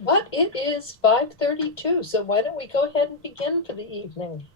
But it is 5:32, so why don't we go ahead and begin for the evening?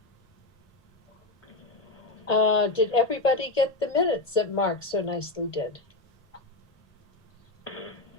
Did everybody get the minutes that Mark so nicely did?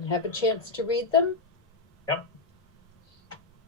Have a chance to read them? Yep.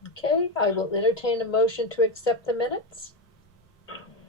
Okay, I will entertain a motion to accept the minutes.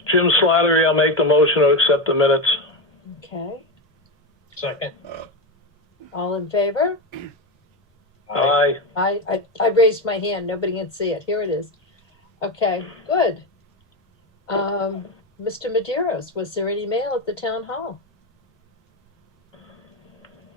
Jim Slattery, I'll make the motion to accept the minutes. Okay, Second. all in favor? Aye. I raised my hand, nobody can see it, here it is. Okay, good. Mr. Maderos, was there any mail at the town hall?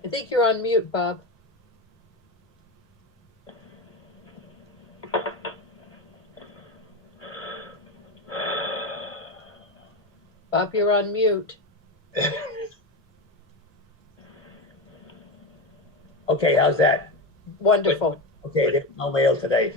I think you're on mute, Bob. Bob, you're on mute. Okay, how's that? Wonderful. Okay, there's no mail today.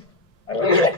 I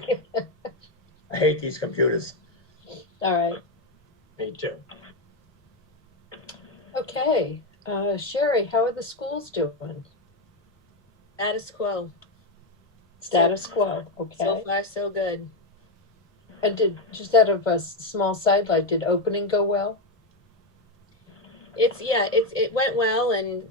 hate these computers. All right, Me too. okay. Sherry, how are the schools doing? Status quo. Status quo, So okay. far, so good. And just out of a small sidelight, did opening go well? It went well, and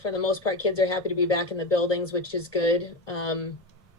for the most part, kids are happy to be back in the buildings, which is good.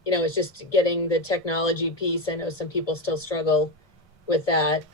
It's just getting the technology piece. I know some people still struggle with that,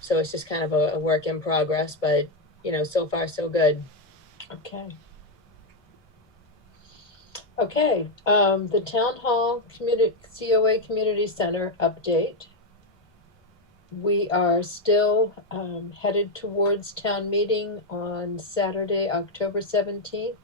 so it's just kind of a work in progress. But so far, so good. Okay. Okay, the Town Hall COA Community Center update. We are still headed towards town meeting on Saturday, October 17th.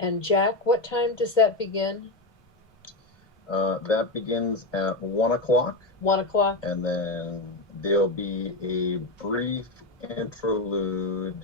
And Jack, what time does that begin? That begins at 1 o'clock. 1 o'clock? And then there'll be a brief interlude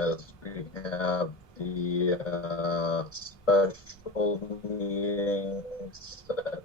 as we have the special meeting set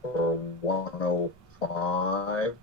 for 1:05.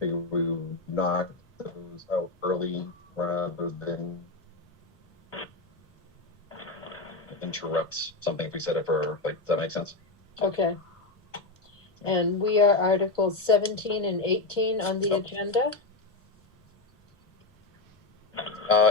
Figure we knock those out early rather than interrupt something if we set it for, like, does that make sense? Okay. And we are Articles 17 and 18 on the agenda.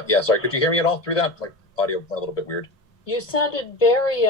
Yeah, sorry, could you hear me at all through that? Like, audio went a little bit weird. You sounded very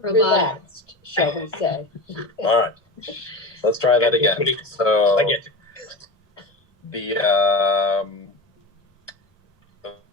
relaxed, shall we say. All right, let's try that again. So I get the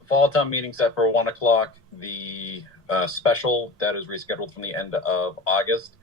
fall town meeting set for 1 o'clock. The special that is rescheduled from the end of August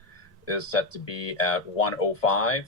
is set to be at 1:05.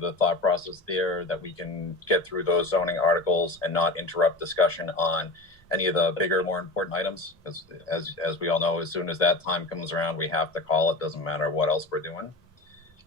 The thought process there that we can get through those zoning articles and not interrupt discussion on any of the bigger, more important items. As we all know, as soon as that time comes around, we have to call it. Doesn't matter what else we're doing.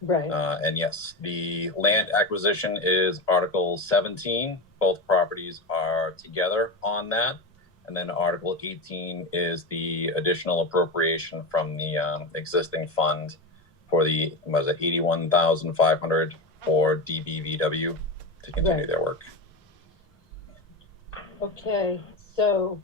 Right. And yes, the land acquisition is Article 17. Both properties are together on that. And then Article 18 is the additional appropriation from the existing fund for the, was it 81,500 for DBVW to continue Right. their work. Okay, so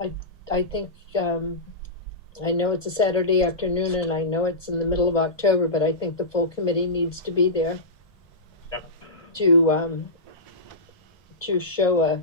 I think I know it's a Saturday afternoon and I know it's in the middle of October, but I think the full committee needs to be there. Yep. To show a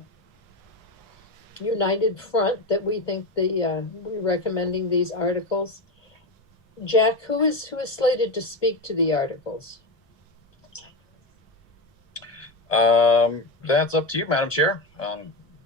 united front that we think we're recommending these articles. Jack, who is slated to speak to the articles? That's up to you, Madam Chair.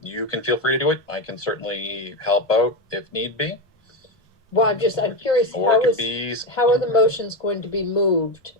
You can feel free to do it. I can certainly help out if need be. Well, I'm curious, Or it could be, how are the motions going to be moved?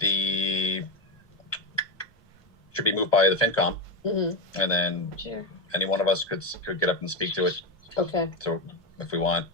the should be moved by the FinCom, Mhm. and then Sure. any one of us could get up and speak to it. Okay, So if we want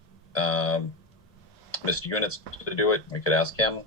Mr. Units to do it, we could ask him.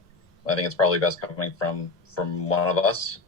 I think it's probably best coming from one of us,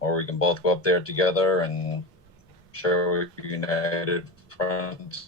or we can both go up there together and show a united front.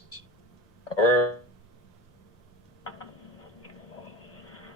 Or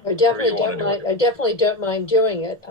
I definitely you wanna don't do mind, it. I definitely don't mind doing it.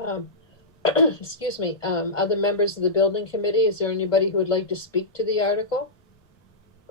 excuse me, other members of the building committee, is there anybody who would like to speak to the article?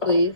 Please.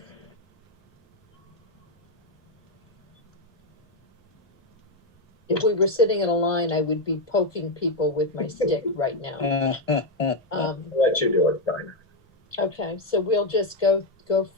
If we were sitting in a line, I would be poking people with my stick right now. I'll let you do it, Dinah. Okay, so we'll just go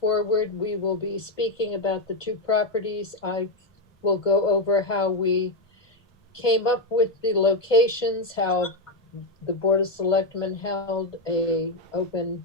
forward. We will be speaking about the two properties. I will go over how we came up with the locations, how the Board of Selectmen held a open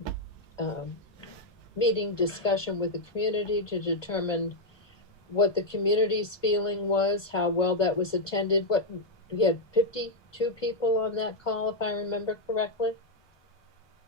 meeting discussion with the community to determine what the community's feeling was, how well that was attended. What, we had 52 people on that call, if I remember correctly.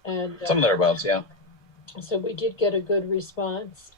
And Some thereabouts, yeah. so we did get a good response.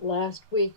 Last week,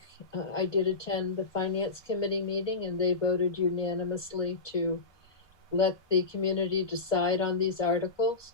I did attend the Finance Committee meeting, and they voted unanimously to let the community decide on these articles.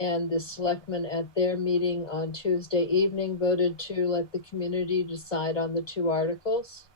And the selectmen at their meeting on Tuesday evening voted to let the community decide on the two articles.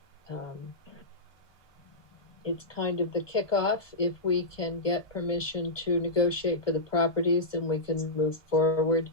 It's kind of the kickoff. If we can get permission to negotiate for the properties, then we can move forward.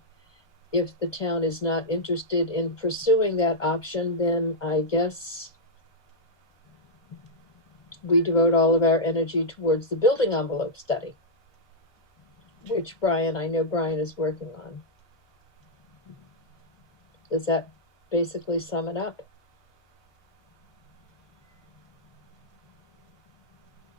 If the town is not interested in pursuing that option, then I guess we devote all of our energy towards the building envelope study, which I know Brian is working on. Does that basically sum it up?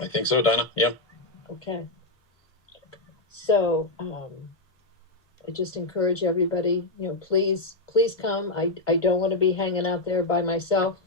I think so, Dinah. Yeah. Okay. So, I just encourage everybody, please come. I don't want to be hanging out there by myself.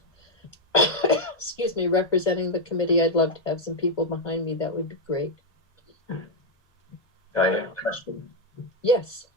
Excuse me, representing the committee. I'd love to have some people behind me. That would be great. Dinah, question. Yes.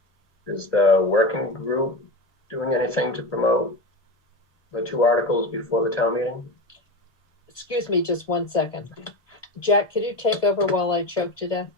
Is the working group doing anything to promote the two articles before the town meeting? Excuse me, just 1 second. Jack, could you take over while I choke to death?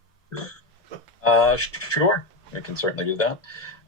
Sure, we can certainly do that.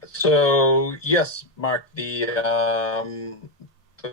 So yes, Mark, the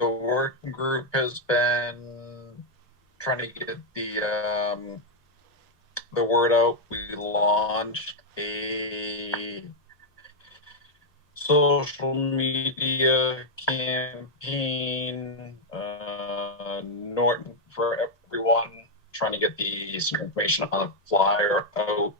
working group has been trying to get the word out. We launched a social media campaign, Norton for everyone, trying to get some information on the flyer out.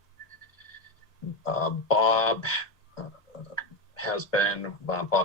Bob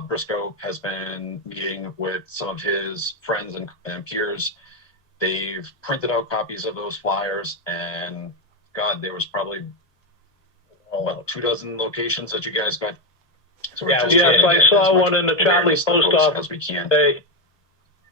Briscoe has been meeting with some of his friends and peers. They've printed out copies of those flyers, and God, there was probably about 24 locations that you guys got. So we're just Yes, trying to I get saw as much one in the Charlie awareness to post folks office as we can. today.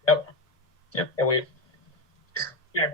And we're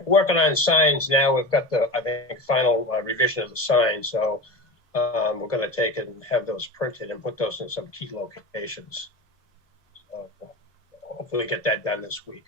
working on signs now. We've got the, I think, final revision of the sign. So we're going to take and have those printed and put those in some key locations. So hopefully get that done this week.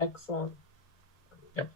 Excellent. Yep.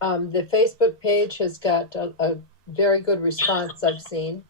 The Facebook page has got a very good response I've seen.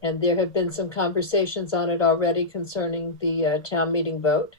And there have been some conversations on it already concerning the town meeting vote.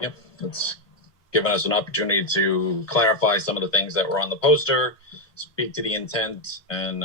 Yep, it's given us an opportunity to clarify some of the things that were on the poster, speak to the intent, and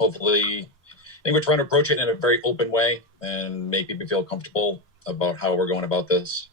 hopefully, I think we're trying to approach it in a very open way and make people feel comfortable about how we're going about this,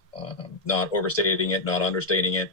not overstating it, not understating it.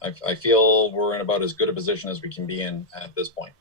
I feel we're in about as good a position as we can be in at this point.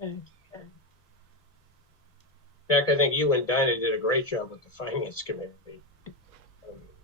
Okay. Jack, I think you and Dinah did a great job with the Finance Committee,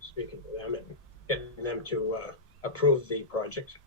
speaking to them and getting them to approve the project.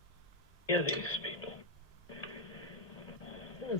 Yeah, these people.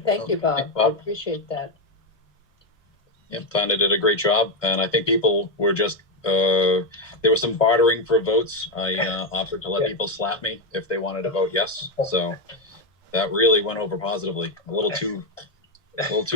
Thank you, Bob. Thanks, I Bob. appreciate that. Yep, Dinah did a great job, and I think people were just, there was some bartering for votes. I offered to let people slap me if they wanted to vote yes, so that really went over positively. A little too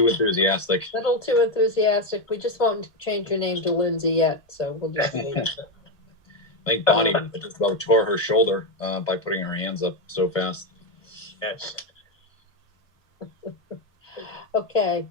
enthusiastic. Little too enthusiastic. We just won't change your name to Lindsay yet, so we'll just wait. I think Bonnie just about tore her shoulder by putting her hands up so fast. Yes. Okay.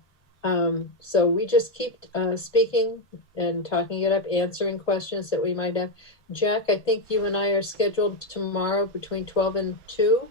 So we just keep speaking and talking it up, answering questions that we might have. Jack, I think you and I are scheduled tomorrow between 12 and 2.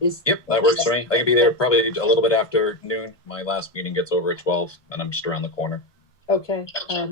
Yep, that works for me. I can be there probably a little bit after noon. My last meeting gets over at 12, and I'm just around the corner. Okay, I'll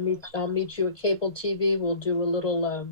meet you at Cable TV. We'll do a little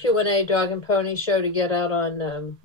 Q&A dog and pony show to get out on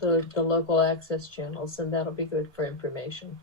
the local access channels, and that'll be good for information.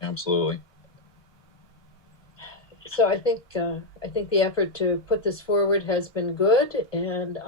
Absolutely. So I think the effort to put this forward has been good, and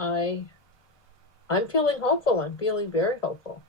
I'm feeling hopeful. I'm feeling very hopeful.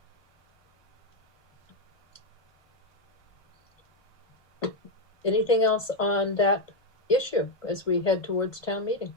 Anything else on that issue as we head towards town meeting?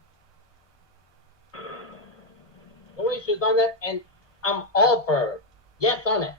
No issues on that, and I'm all for yes on it.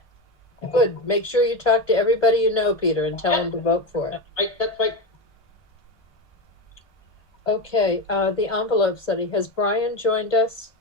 Good. Make sure you talk to everybody you know, Peter, and tell them to vote for it. That's right. Okay, the envelope study. Has Brian joined us?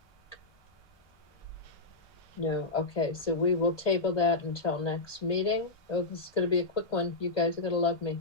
No. Okay, so we will table that until next meeting. Oh, this is going to be a quick one. You guys are going to love me.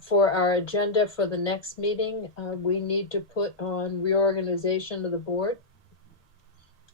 For our agenda for the next meeting, we need to put on reorganization of the board.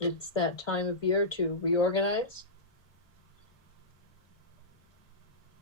It's that time of year to reorganize.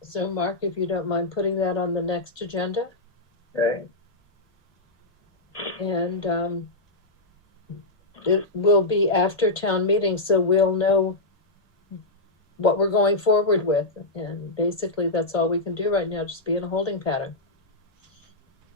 So Mark, if you don't mind putting that on the next agenda. Okay, And it will be after town meeting, so we'll know what we're going forward with. And basically, that's all we can do right now, just be in a holding pattern.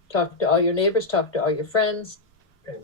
Talk to all your neighbors, talk to all your friends,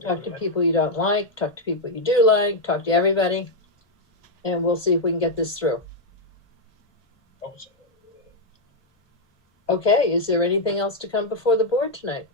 talk to people you don't like, talk to people you do like, talk to everybody. And we'll see if we can get this through. Hope so. Okay, is there anything else to come before the board tonight?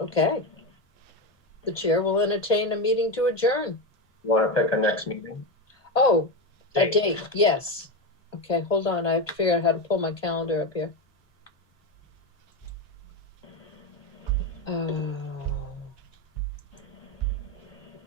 Okay. The chair will entertain a meeting to adjourn. want to pick a next meeting? Oh, a Date. date, yes. Okay, hold on, I have to figure out how to pull my calendar up here.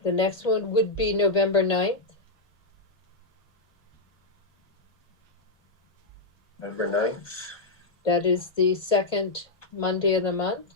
The next one would be November 9th. November 9th? That is the second Monday of the month.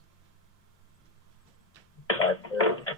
5:30.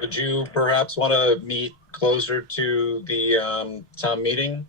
Would you perhaps want to meet closer to the town meeting?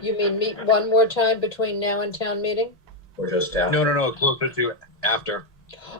You mean meet one more time between now and town meeting? Or just after? No, closer to after.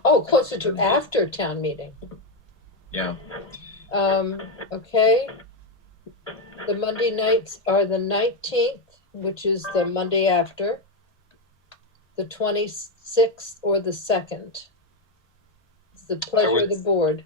Oh, closer to after town meeting. Yeah. Okay. The Monday nights are the 19th, which is the Monday after, the 26th, or the 2nd. It's the pleasure of the board.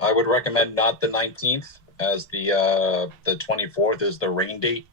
I would recommend not the 19th, as the 24th is the rain date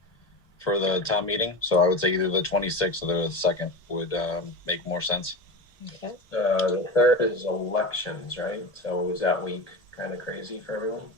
for the town meeting. So I would say either the 26th or the 2nd would make more sense. Okay. The 3rd is elections, right? So is that week kind of crazy for everyone?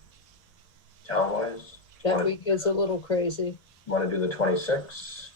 Town-wise? That week is a little crazy. Want to do the 26th?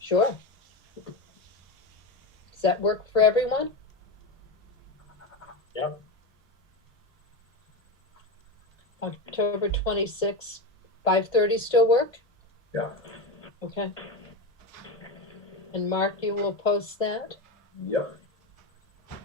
Sure. Does that work for everyone? Yep. October 26th, 5:30 still work? Yeah. Okay. And Mark, you will post that? Yep.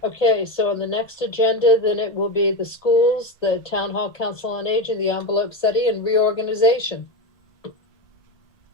Okay, so on the next agenda, then it will be the schools, the Town Hall Council on Aging, the envelope study, and reorganization.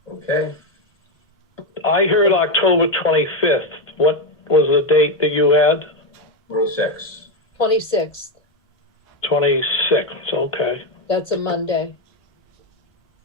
Okay. I heard October 25th. What was the date that you had? 26th. 26th, 26th, okay. that's a Monday.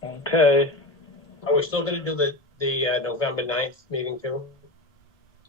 Okay. Are we still gonna do the November 9th meeting too?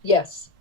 Yes,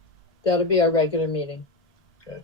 that'll be our regular meeting. Okay.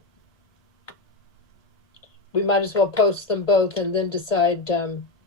We might as well post them both and then decide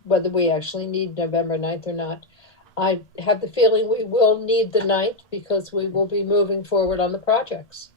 whether we actually need November 9th or not. I have the feeling we will need the 9th because we will be moving forward on the projects.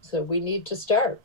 So we need to start.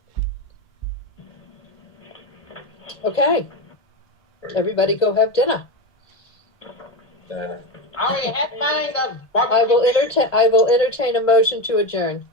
Okay, everybody go have dinner. I already had mine, I will entertain a motion to adjourn.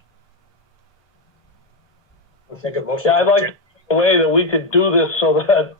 We'll take a motion. Yeah, I'd like a way that we could do this so that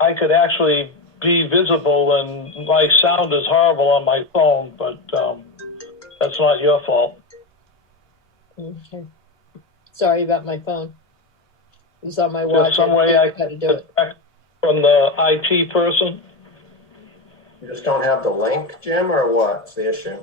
I could actually be visible, and my sound is horrible on my phone, but, that's not your fault. Okay. Sorry about my phone. It was on my watch. some way I How to do it. From the IT person. You just don't have the link, Jim, or what's the issue?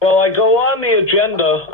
Well, I go on the agenda.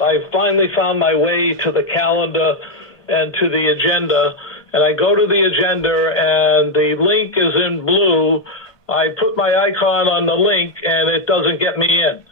I finally found my way to the calendar and to the agenda, and I go to the agenda and the link is in blue. I put my icon on the link and it doesn't get me in.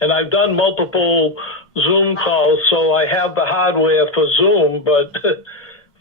And I've done multiple Zoom calls, so I have the hardware for Zoom, but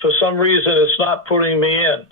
for some reason it's not putting me in.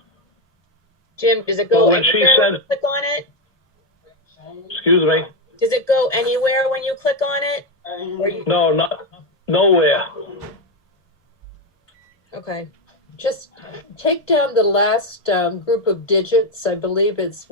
Jim, does it go Well, when she anywhere when you sent- click on it? Excuse me? Does it go anywhere when you click on it? Or you, No, not nowhere. okay. Just take down the last group of digits. I believe it's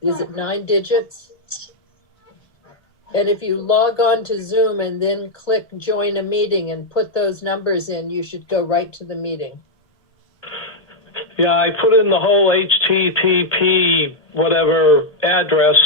is it 9 digits? And if you log on to Zoom and then click join a meeting and put those numbers in, you should go right to the meeting. Yeah, I put in the whole HTTP whatever address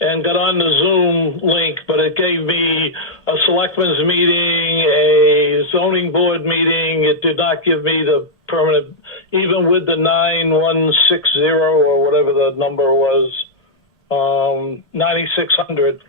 and got on the Zoom link, but it gave me a selectmen's meeting, a zoning board meeting. It did not give me the permanent, even with the 9160 or whatever the number was, 9600.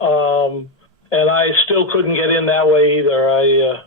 And I still couldn't get in that way either.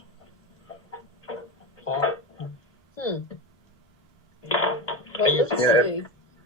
Well, let's Yeah. see.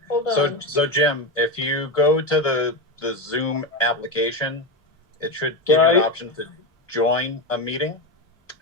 Hold on. So Jim, if you go to the Zoom application, it should give you Right. an option to join a meeting,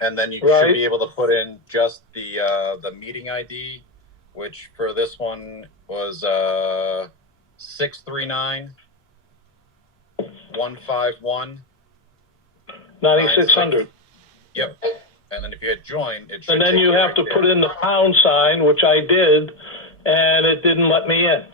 and then you Right. should be able to put in just the meeting ID, which for this one was 639 151. 9600. Yep. And then if you hit join, it should. And then take you right have to there. put in the pound sign, which I did, and it didn't let me in.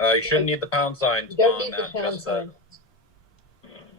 You shouldn't need the pound sign You don't on need the that. pound Just sign.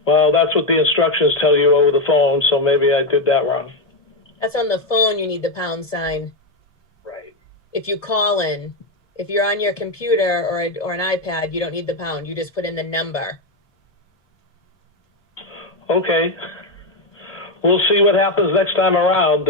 Well, that's what the instructions tell you over the phone, so maybe I did that wrong. That's on the phone, you need the pound sign. Right. If you call in, if you're on your computer or an iPad, you don't need the pound, you just put in the number. Okay. We'll see what happens next time around.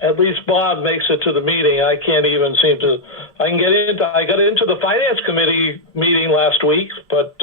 At least Bob makes it to the meeting. I can't even seem to, I got into the finance committee meeting last week, but,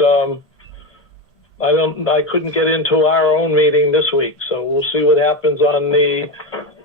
I couldn't get into our own meeting this week. So we'll see what happens on the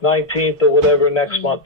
19th or whatever next month.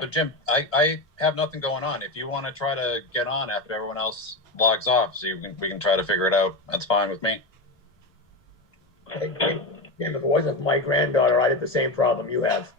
So Jim, I have nothing going on. If you want to try to get on after everyone else logs off, so we can try to figure it out. That's fine with me. Jim, if it wasn't for my granddaughter, I'd have the same problem you have.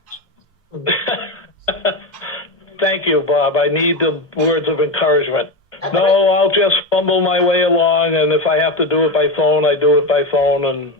Thank you, Bob. I need the words of encouragement. No, I'll just fumble my way along, and if I have to do it by phone, I do it by phone, and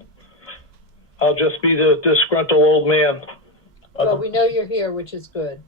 I'll just be the disgruntled old man. Well, we know you're here, which is good.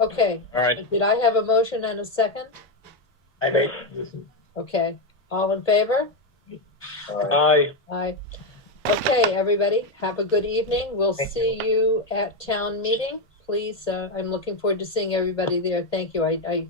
Okay, All right. did I have a motion and a second? I made, Okay, all in favor? Aye. Aye. Okay, everybody, have a good evening. We'll see you at town meeting. Please, I'm looking forward to seeing everybody there. Thank you. I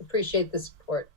appreciate the support.